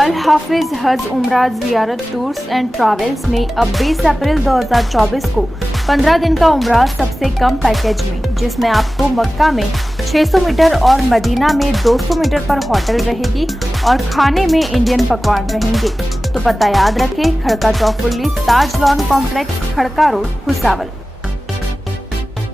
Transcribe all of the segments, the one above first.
अल हाफिज हज उम्रा ज़ियारत टूर्स एंड ट्रैवल्स ने अब 20 अप्रैल 2024 को 15 दिन का उम्रा सबसे कम पैकेज में, जिसमें आपको मक्का में 600 मीटर और मदीना में 200 मीटर पर होटल रहेगी और खाने में इंडियन पकवान रहेंगे। तो पता याद रखें, खड़का चौफुल्ली, ताज लॉन कॉम्प्लेक्स, खड़का रोड, भुसावल।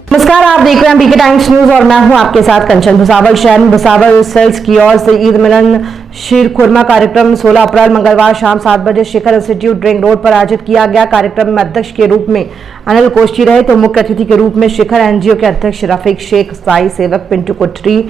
नमस्कार, आप देख रहे हैं बीके टाइम्स न्यूज और मैं हूं आपके साथ कंचन। भुसावल शहर में भुसावल सेल्स की ओर से ईद मिलन शीर खुरमा कार्यक्रम 16 अप्रैल मंगलवार शाम 7 बजे शिखर इंस्टीट्यूट ड्रिंक रोड पर आयोजित किया गया। कार्यक्रम में अध्यक्ष के रूप में अनिल कोष्टी रहे तो मुख्य अतिथि के रूप में शिखर एनजीओ के अध्यक्ष रफीक शेख, साई सेवक पिंटू कुट्टी,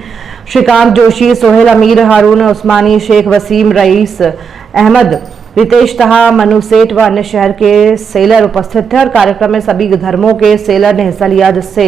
श्रीकांत जोशी, सोहेल अमीर, हारून उस्मानी, शेख वसीम, रईस अहमद, रितेश तहा, मनु सेठ व अन्य शहर के सेलर उपस्थित थे और कार्यक्रम में सभी धर्मों के सेलर ने हिस्सा लिया, जिससे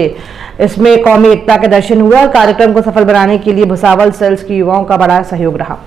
इसमें कौमी एकता के दर्शन हुआ और कार्यक्रम को सफल बनाने के लिए भुसावल सेल्स के युवाओं का बड़ा सहयोग रहा।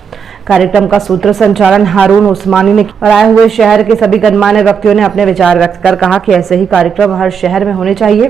कार्यक्रम का सूत्र संचालन हारून उस्मानी ने और आए हुए शहर के सभी गणमान्य व्यक्तियों ने अपने विचार व्यक्त कर कहा कि ऐसे ही कार्यक्रम हर शहर में होने चाहिए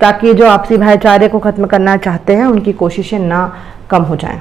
ताकि जो आपसी भाईचारे को खत्म करना चाहते हैं उनकी कोशिशें ना कम हो जाएं।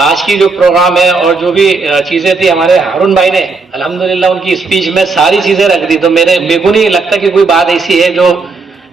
आज की जो प्रोग्राम है और जो भी चीजें थी, हमारे हारून भाई ने अल्हम्दुलिल्लाह उनकी स्पीच में सारी चीजें रख दी। तो मेरे को नहीं लगता कि कोई बात ऐसी है जो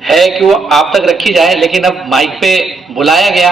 है कि वो आप तक रखी जाए, लेकिन अब माइक पे बुलाया गया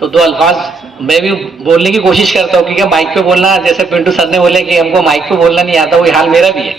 तो दो अल्फाज मैं भी बोलने की कोशिश करता हूँ, क्योंकि माइक पे बोलना, जैसे पिंटू सर ने बोले कि हमको माइक पे बोलना नहीं आता, वही हाल मेरा भी है।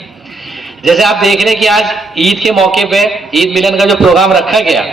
जैसे आप देख रहे हैं कि आज ईद के मौके पे ईद मिलन का जो प्रोग्राम रखा गया,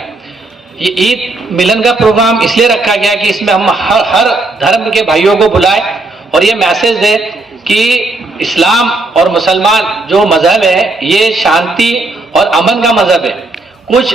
ये ईद मिलन का प्रोग्राम इसलिए रखा गया कि इसमें हम हर धर्म के भाइयों को बुलाए और ये मैसेज दे कि इस्लाम और मुसलमान जो मजहब है ये शांति और अमन का मजहब है। कुछ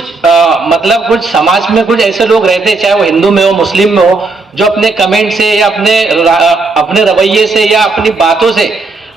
मतलब कुछ समाज में कुछ ऐसे लोग रहते हैं, चाहे वो हिंदू में हो, मुस्लिम में हो, जो अपने कमेंट से या अपने रवैये से या अपनी बातों से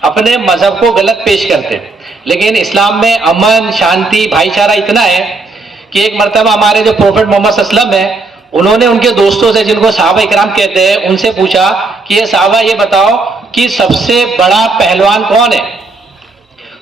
अपने मजहब को गलत पेश करते हैं। लेकिन इस्लाम में अमन, शांति, भाईचारा इतना है कि एक मरतबा हमारे जो प्रोफेट मोहम्मद सल्लल्लाहु अलैहि वसल्लम है, उन्होंने उनके दोस्तों से, जिनको सहाबा इकराम कहते हैं, उनसे पूछा कि ये सहाबा ये बताओ कि सबसे बड़ा पहलवान कौन है।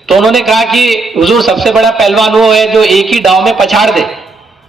तो उन्होंने कहा कि हुजूर सबसे बड़ा पहलवान वो है जो एक ही दांव में पछाड़ दे।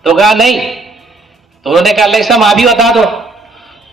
तो कहा नहीं। तो उन्होंने कहा अल्लाह आप ही बता दो।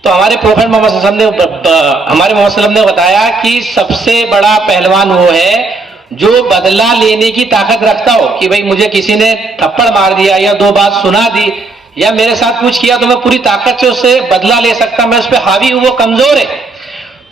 तो हमारे प्रोफेट मोहम्मद सल्लल्लाहु अलैहि वसल्लम ने बताया कि सबसे बड़ा पहलवान वो है जो बदला लेने की ताकत रखता हो, कि भाई मुझे किसी ने थप्पड़ मार दिया या दो बात सुना दी या मेरे साथ कुछ किया तो मैं पूरी ताकत से उससे बदला ले सकता, मैं उस पर हावी हूं, वो कमजोर है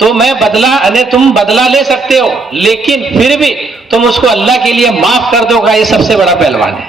तो मैं बदला, अरे तुम बदला ले सकते हो लेकिन फिर भी तुम उसको अल्लाह के लिए माफ कर दोगा, ये सबसे बड़ा पहलवान है।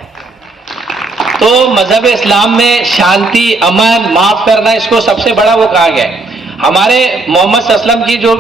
तो मजहब इस्लाम में शांति, अमन, माफ करना, इसको सबसे बड़ा वो कहा गया है। हमारे मोहम्मद सल्लल्लाहु अलैहि वसल्लम की जो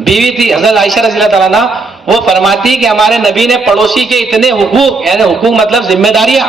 बीवी थी हजरत आयशा रज़ियल्लाहु ताला अन्हा, वो फरमाती कि हमारे नबी ने पड़ोसी के इतने हुकूक, यानी हुकूक मतलब जिम्मेदारियां,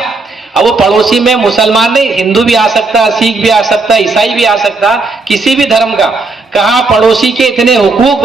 अब वो पड़ोसी में मुसलमान नहीं, हिंदू भी आ सकता, सिख भी आ सकता, ईसाई भी आ सकता, किसी भी धर्म का, कहा पड़ोसी के इतने हुकूक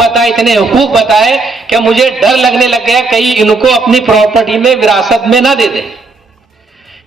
बताए कि मुझे डर लगने लग गया कहीं इनको अपनी प्रॉपर्टी में विरासत में ना दे दे।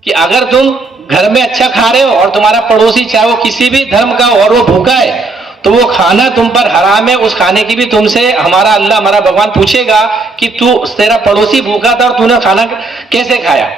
कि अगर तुम घर में अच्छा खा रहे हो और तुम्हारा पड़ोसी चाहे वो किसी भी धर्म का और वो भूखा है तो वो खाना तुम पर हराम है, उस खाने की भी तुमसे हमारा अल्लाह, हमारा भगवान पूछेगा कि तेरा पड़ोसी भूखा था और तूने खाना कैसे खाया।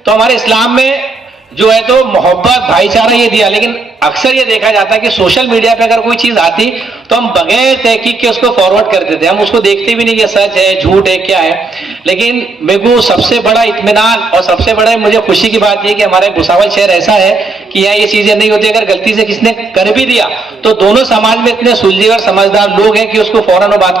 तो हमारे इस्लाम में जो है तो मोहब्बत, भाईचारा ये दिया। लेकिन अक्सर ये देखा जाता है कि सोशल मीडिया पे अगर कोई चीज आती तो हम बगैर तहकीक के उसको फॉरवर्ड कर देते हैं, हम उसको देखते भी नहीं कि सच है, झूठ है, क्या है। लेकिन मेरे को सबसे बड़ा इत्मीनान और सबसे बड़ा मुझे खुशी की बात यह कि हमारे भुसावल शहर ऐसा है कि यहाँ ये चीजें नहीं होती। अगर गलती से किसने कर भी दिया तो दोनों समाज में इतने सुलझे और समझदार लोग हैं कि उसको फौरन वो बात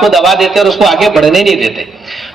को दबा देते और उसको आगे बढ़ने नहीं देते।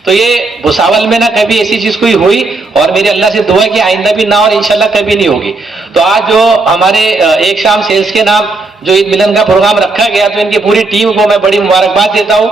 तो ये भुसावल में ना कभी ऐसी चीज कोई हुई और मेरी अल्लाह से दुआ है कि आइंदा भी ना और इंशाल्लाह कभी नहीं होगी। तो आज जो हमारे एक शाम सेल्स के नाम जो ईद मिलन का प्रोग्राम रखा गया, तो इनकी पूरी टीम को मैं बड़ी मुबारकबाद देता हूं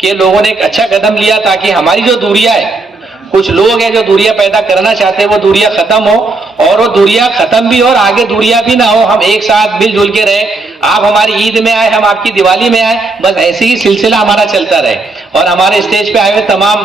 कि लोगों ने एक अच्छा कदम लिया ताकि हमारी जो दूरियां है, कुछ लोग हैं जो दूरियां पैदा करना चाहते हैं, वो दूरियां खत्म हो और वो दूरियां खत्म भी हो और आगे दूरियां भी ना हो, हम एक साथ मिलजुल के रहे। आप हमारी ईद में आए, हम आपकी दिवाली में आए, बस ऐसे ही सिलसिला हमारा चलता रहे। और हमारे स्टेज पे आए हुए तमाम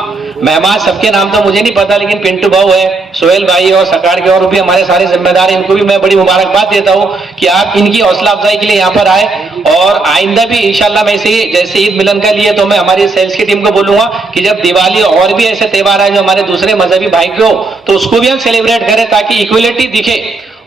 मेहमान, सबके नाम तो मुझे नहीं पता, लेकिन पिंटू भाऊ है, सोहेल भाई और सकार के और भी हमारे सारे जिम्मेदार हैं, इनको भी मैं बड़ी मुबारकबाद देता हूँ कि आप इनकी हौसला अफजाई के लिए यहाँ पर आए। और आइंदा भी इंशाल्लाह मैं जैसे ईद मिलन का लिए तो मैं हमारी सेल्स की टीम को बोलूंगा कि जब दिवाली और भी ऐसे त्यौहार आए जो हमारे दूसरे मजहबी भाई के हो तो उसको भी हम सेलिब्रेट करें ताकि इक्वलिटी दिखे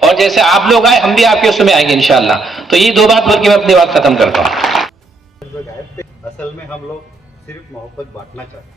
और जैसे आप लोग आए हम भी आपके उसमें आएंगे इंशाल्लाह। तो ये 2 बात बोल के मैं अपनी बात खत्म करता हूँ। असल में हम लोग सिर्फ मोहब्बत बांटना चाहते हैं,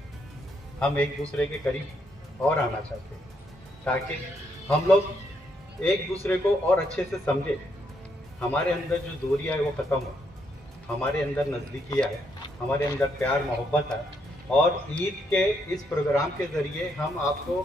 हम एक दूसरे के करीब और आना चाहते हैं ताकि हम लोग एक दूसरे को और अच्छे से समझे, हमारे अंदर जो दूरियां है वो ख़त्म हो, हमारे अंदर नज़दीकियाँ है, हमारे अंदर प्यार मोहब्बत है। और ईद के इस प्रोग्राम के ज़रिए हम आपको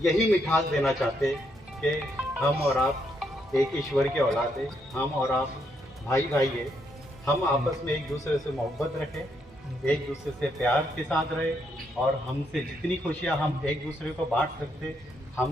यही मिठास देना चाहते हैं कि हम और आप एक ईश्वर के औलाद हैं, हम और आप भाई भाई हैं, हम आपस में एक दूसरे से मोहब्बत रखें, एक दूसरे से प्यार के साथ रहे और हमसे जितनी खुशियां हम एक दूसरे को बांट सकते हम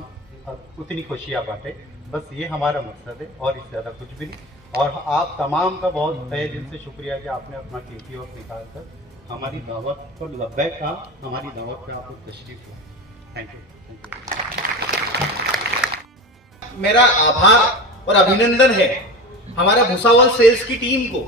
उतनी खुशियां बांटें। बस ये हमारा मकसद है और इससे ज़्यादा कुछ भी नहीं। और आप तमाम का बहुत तहे दिल से शुक्रिया कि आपने अपना कीमती वक्त निकाल कर हमारी दावत पर लब्बैक कहा, हमारी दावत पर आपको तशरीफ हुआ। Thank you. मेरा आभार और अभिनंदन है हमारे भुसावल सेल्स की टीम को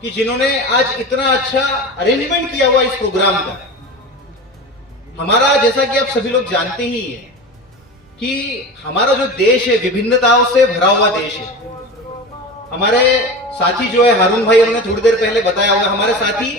कि जिन्होंने आज इतना अच्छा अरेंजमेंट किया हुआ इस प्रोग्राम का। हमारा जैसा कि आप सभी लोग जानते ही हैं कि हमारा जो देश है विभिन्नताओं से भरा हुआ देश है। हमारे साथी जो है हारून भाई, उन्होंने थोड़ी देर पहले बताया होगा, हमारे साथी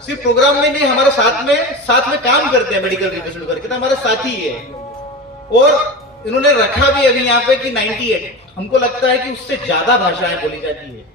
सिर्फ प्रोग्राम में नहीं, हमारे साथ में काम करते हैं मेडिकल रिप्रेजेंटेटिव करके, तो हमारे साथी है। और इन्होंने रखा भी अभी यहाँ पे कि 98, हमको लगता है कि उससे ज्यादा भाषाएं बोली जाती है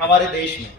हमारे देश में।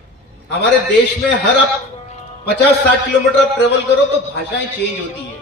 हमारे देश में हर आप 50-60 किलोमीटर आप ट्रेवल करो तो भाषाएं चेंज होती है,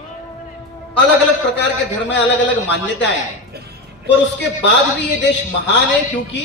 अलग अलग प्रकार के धर्म है, अलग अलग मान्यताएं हैं। पर उसके बाद भी ये देश महान है क्योंकि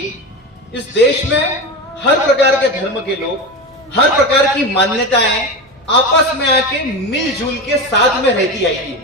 इस देश में हर प्रकार के धर्म के लोग, हर प्रकार की मान्यताएं आपस में आके मिलजुल के साथ में रहती आई है।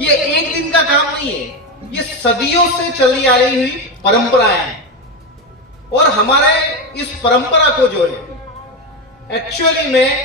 ये एक दिन का काम नहीं है, ये सदियों से चली आ रही हुई परंपराएं हैं। और हमारे इस परंपरा को जो है एक्चुअली में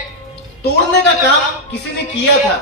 तोड़ने का काम किसी ने किया था।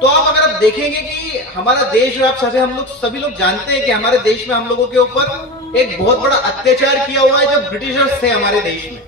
तो अगर आप देखेंगे कि हमारा देश, आप सभी लोग जानते हैं कि हमारे देश में हम लोगों के ऊपर एक बहुत बड़ा अत्याचार किया हुआ है जब ब्रिटिशर्स थे हमारे देश में,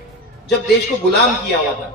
जब देश को गुलाम किया हुआ था।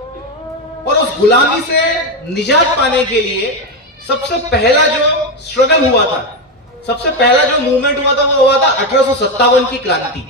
और उस गुलामी से निजात पाने के लिए सबसे पहला जो स्ट्रगल हुआ था, सबसे पहला जो मूवमेंट हुआ था वो हुआ था 1857 की क्रांति।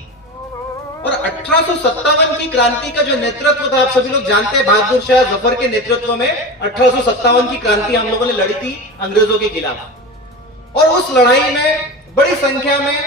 और 1857 की क्रांति का जो नेतृत्व था, आप सभी लोग जानते हैं, बहादुर शाह जफर के नेतृत्व में 1857 की क्रांति हम लोगों ने लड़ी थी अंग्रेजों के खिलाफ। और उस लड़ाई में बड़ी संख्या में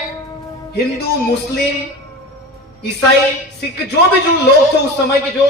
हिंदू, मुस्लिम, ईसाई, सिख, जो लोग थे उस समय के, जो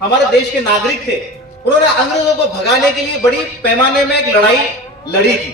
हमारे देश के नागरिक थे, उन्होंने अंग्रेजों को भगाने के लिए बड़ी पैमाने में एक लड़ाई लड़ी थी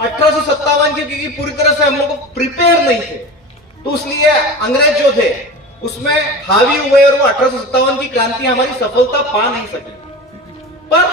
1857 की, क्योंकि पूरी तरह से हम लोग प्रिपेयर नहीं थे। तो इसलिए अंग्रेज जो थे उसमें हावी हुए और वो 1857 की क्रांति हमारी सफलता पा नहीं सकी। पर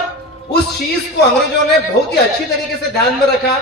उस चीज को अंग्रेजों ने बहुत ही अच्छी तरीके से ध्यान में रखा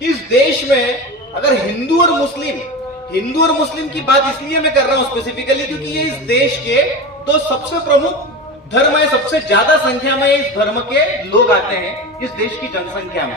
कि इस देश में अगर हिंदू और मुस्लिम की बात इसलिए मैं कर रहा हूं स्पेसिफिकली क्योंकि ये इस देश के दो सबसे प्रमुख धर्म है, सबसे ज्यादा संख्या में इस धर्म के लोग आते हैं इस देश की जनसंख्या में।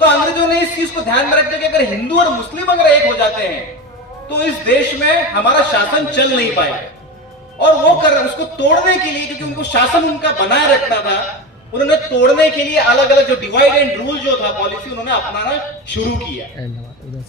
तो अंग्रेजों ने इस चीज को ध्यान में रखते कि अगर हिंदू और मुस्लिम अगर एक हो जाते हैं तो इस देश में हमारा शासन चल नहीं पाएगा। और वो उसको तोड़ने के लिए, क्योंकि उनको शासन उनका बनाए रखना था, उन्होंने तोड़ने के लिए अलग अलग जो डिवाइड एंड रूल जो था पॉलिसी उन्होंने अपनाना शुरू किया।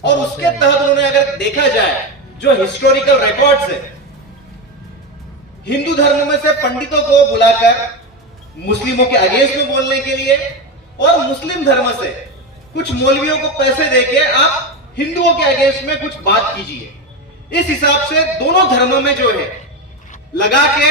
और उसके तहत उन्होंने, अगर देखा जाए जो हिस्टोरिकल रिकॉर्ड्स है, हिंदू धर्म में से पंडितों को बुलाकर मुस्लिमों के अगेंस्ट में बोलने के लिए और मुस्लिम धर्म से कुछ मौलवियों को पैसे देके आप हिंदुओं के अगेंस्ट में कुछ बात कीजिए। इस हिसाब से दोनों धर्मों में जो है लगा के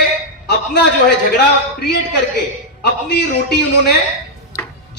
अपना जो है झगड़ा क्रिएट करके अपनी रोटी उन्होंने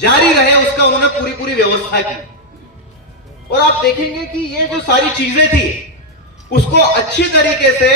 जारी रहे उसका उन्होंने पूरी व्यवस्था की। और आप देखेंगे कि ये जो सारी चीजें थी उसको अच्छी तरीके से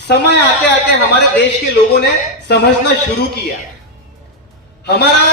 समय आते आते हमारे देश के लोगों ने समझना शुरू किया। हमारा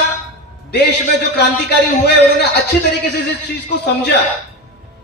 देश में जो क्रांतिकारी हुए उन्होंने अच्छी तरीके से इस चीज को समझा।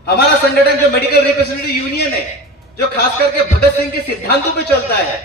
हमारा संगठन जो मेडिकल रिप्रेजेंटेटिव यूनियन है, जो खास करके भगत सिंह के सिद्धांतों पे चलता है,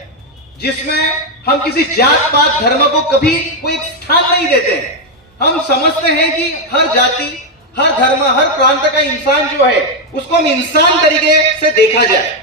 जिसमें हम किसी जात पात धर्म को कभी कोई स्थान नहीं देते हैं। हम समझते हैं कि हर जाति, हर धर्म, हर प्रांत का इंसान जो है उसको हम इंसान तरीके से देखा जाए,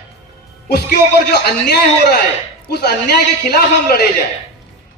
उसके ऊपर जो अन्याय हो रहा है उस अन्याय के खिलाफ हम लड़े जाए,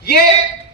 ये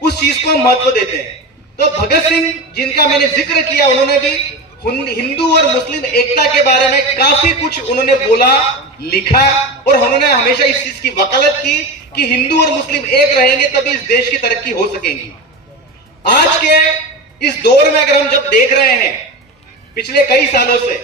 उस चीज को हम महत्व देते हैं। तो भगत सिंह जिनका मैंने जिक्र किया, उन्होंने भी हिंदू और मुस्लिम एकता के बारे में काफी कुछ उन्होंने बोला, लिखा, और उन्होंने हमेशा इस चीज की वकालत की कि हिंदू और मुस्लिम एक रहेंगे तभी इस देश की तरक्की हो सकेगी। आज के इस दौर में अगर हम जब देख रहे हैं पिछले कई सालों से,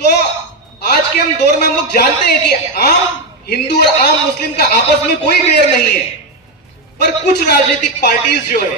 तो आज के हम दौर में हम लोग जानते हैं कि आम हिंदू और आम मुस्लिम का आपस में कोई बैर नहीं है, पर कुछ राजनीतिक पार्टीज जो है,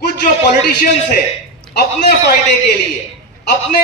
कुछ जो पॉलिटिशियंस है, अपने फायदे के लिए, अपने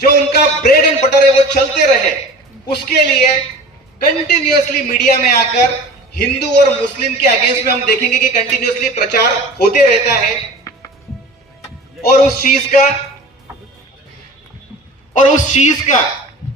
जो उनका ब्रेड एंड बटर है वो चलते रहे, उसके लिए कंटिन्यूअसली मीडिया में आकर हिंदू और मुस्लिम के अगेंस्ट में हम देखेंगे कि कंटिन्यूअसली प्रचार होते रहता है, और उस चीज का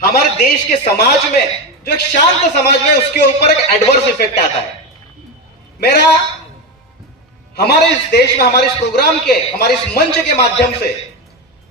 हमारे देश के समाज में, जो एक शांत समाज में, उसके ऊपर एक एडवर्स इफेक्ट आता है। मेरा हमारे इस देश में, हमारे इस प्रोग्राम के, हमारे इस मंच के माध्यम से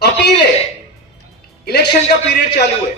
अपील है, इलेक्शन का पीरियड चालू है,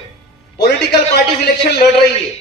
पॉलिटिकल पार्टीज इलेक्शन लड़ रही है,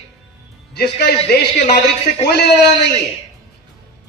जिसका इस देश के नागरिक से कोई लेना देना नहीं है।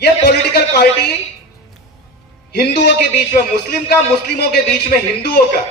यह पॉलिटिकल पार्टी हिंदुओं के बीच में मुस्लिम का, मुस्लिमों के बीच में हिंदुओं का,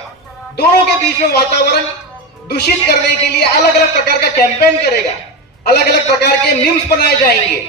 दोनों के बीच में वातावरण दूषित करने के लिए अलग अलग प्रकार का कैंपेन करेगा, अलग अलग प्रकार के मीम्स बनाए जाएंगे।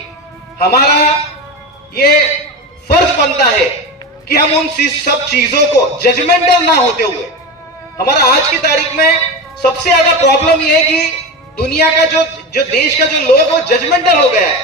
हमारा ये फर्ज बनता है कि हम उन सब चीजों को जजमेंटल ना होते हुए, हमारा आज की तारीख में सबसे ज्यादा प्रॉब्लम यह है कि दुनिया का जो देश का जो लोग वो जजमेंटल हो गया है।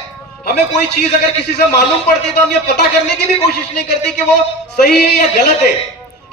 हमें कोई चीज अगर किसी से मालूम पड़ती है तो हम ये पता करने की भी कोशिश नहीं करते कि वो सही है या गलत है।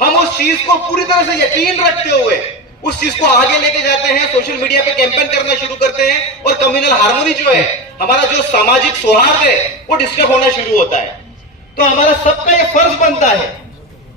हम उस चीज को पूरी तरह से यकीन रखते हुए उस चीज को आगे लेके जाते हैं, सोशल मीडिया पे कैंपेन करना शुरू करते हैं, और कम्युनल हार्मोनी जो है, हमारा जो सामाजिक सौहार्द है, वो डिस्टर्ब होना शुरू होता है। तो हमारा सबका ये फर्ज बनता है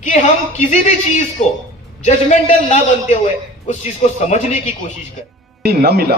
कि हम किसी भी चीज को जजमेंटल ना बनते हुए उस चीज को समझने की कोशिश करें। न मिला,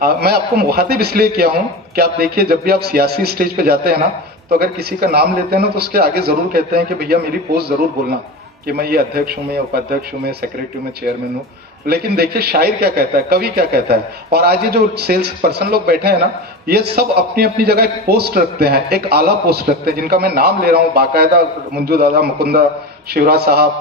मैं आपको मुखातिब इसलिए किया हूं कि आप देखिए, जब भी आप सियासी स्टेज पे जाते हैं ना, तो अगर किसी का नाम लेते हैं ना, तो उसके आगे जरूर कहते हैं कि भैया मेरी पोस्ट जरूर बोलना, कि मैं ये अध्यक्ष हूं, मैं उपाध्यक्ष हूं, मैं सेक्रेटरी हूं, मैं चेयरमैन हूं। लेकिन देखिए शायर क्या कहता है, कवि क्या कहता है, और आज ये जो सेल्स पर्सन लोग बैठे हैं ना, ये सब अपनी अपनी जगह एक पोस्ट रखते हैं, एक आला पोस्ट रखते हैं, जिनका मैं नाम ले रहा हूं बाकायदा, मंजू दादा, मुकुंदा, शिवराज साहब,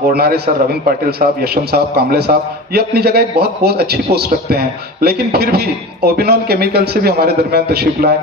बोरनारे सर, रविंद्र पाटिल साहब, यशवंत साहब, कामले साहब, ये अपनी जगह एक बहुत अच्छी पोस्ट रखते हैं। लेकिन फिर भी ओबिनॉल केमिकल से भी हमारे दरमियान तशरीफ लाए,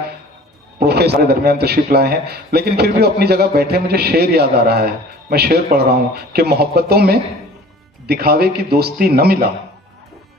प्रोफेसर दरमियान तशरीफ लाए हैं, लेकिन फिर भी अपनी जगह बैठे। मुझे शेर याद आ रहा है, मैं शेर पढ़ रहा हूं कि मोहब्बतों में दिखावे की दोस्ती न मिला,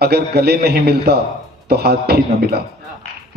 अगर गले नहीं मिलता तो हाथ भी न मिला।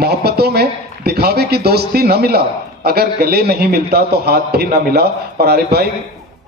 मोहब्बतों में दिखावे की दोस्ती न मिला, अगर गले नहीं मिलता तो हाथ भी न मिला। और अरे भाई,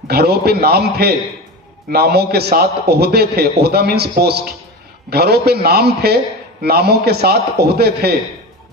घरों पे नाम थे, नामों के साथ ओहदे थे, ओहदा मीन्स पोस्ट। घरों पे नाम थे, नामों के साथ ओहदे थे,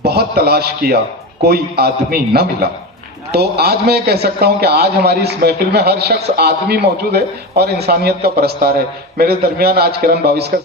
बहुत तलाश किया, कोई आदमी न मिला। तो आज मैं कह सकता हूं कि आज हमारी इस महफिल में हर शख्स आदमी मौजूद है और इंसानियत का परस्तार है। मेरे दरमियान आज किरण बाविस का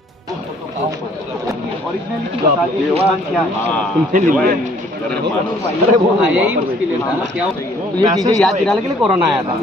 ये चीजें याद दिलाने के लिए कोरोना आया था।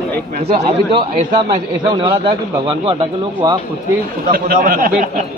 तो अभी तो ऐसा होने वाला था कि भगवान को हटा के लोग वहाँ खुद ही खुदा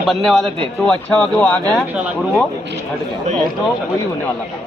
बनने वाले थे, तो अच्छा हुआ कि वो आ गए और वो हट गए, तो वही होने वाला था।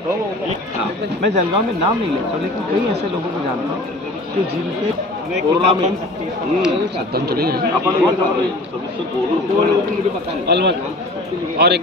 तो मैं जलगांव में नाम नहीं लेता, लेकिन कई ऐसे लोगों को जानता हूँ कि जिनके कोरोना में और एक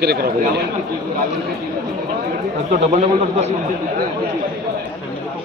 तो डबल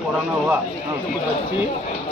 कोरोना हुआ तो कुछ बच्ची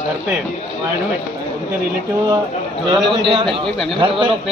घर पे एडमिट, उनके रिलेटिव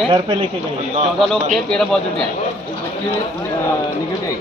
घर पे लेके गए, 14 लोग थे, 13 पॉजिटिव आए, बच्ची निगेटिव आई,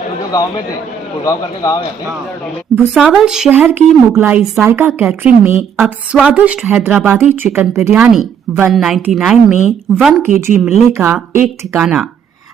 तो जो गांव में थे गुड़गांव करके गांव है। भुसावल शहर की मुगलाई जायका कैटरिंग में अब स्वादिष्ट हैदराबादी चिकन बिरयानी 199 में 1 kg मिलने का एक ठिकाना,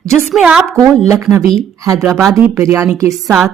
जिसमें आपको लखनवी हैदराबादी बिरयानी के साथ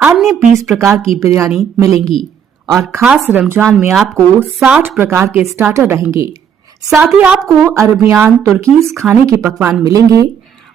अन्य 20 प्रकार की बिरयानी मिलेंगी और खास रमजान में आपको 60 प्रकार के स्टार्टर रहेंगे। साथ ही आपको अरबियान तुर्कीज खाने के पकवान मिलेंगे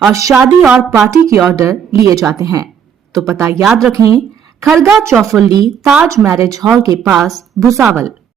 और शादी और पार्टी के ऑर्डर लिए जाते हैं। तो पता याद रखें, खरगा चौफुल्ली ताज मैरिज हॉल के पास भुसावल।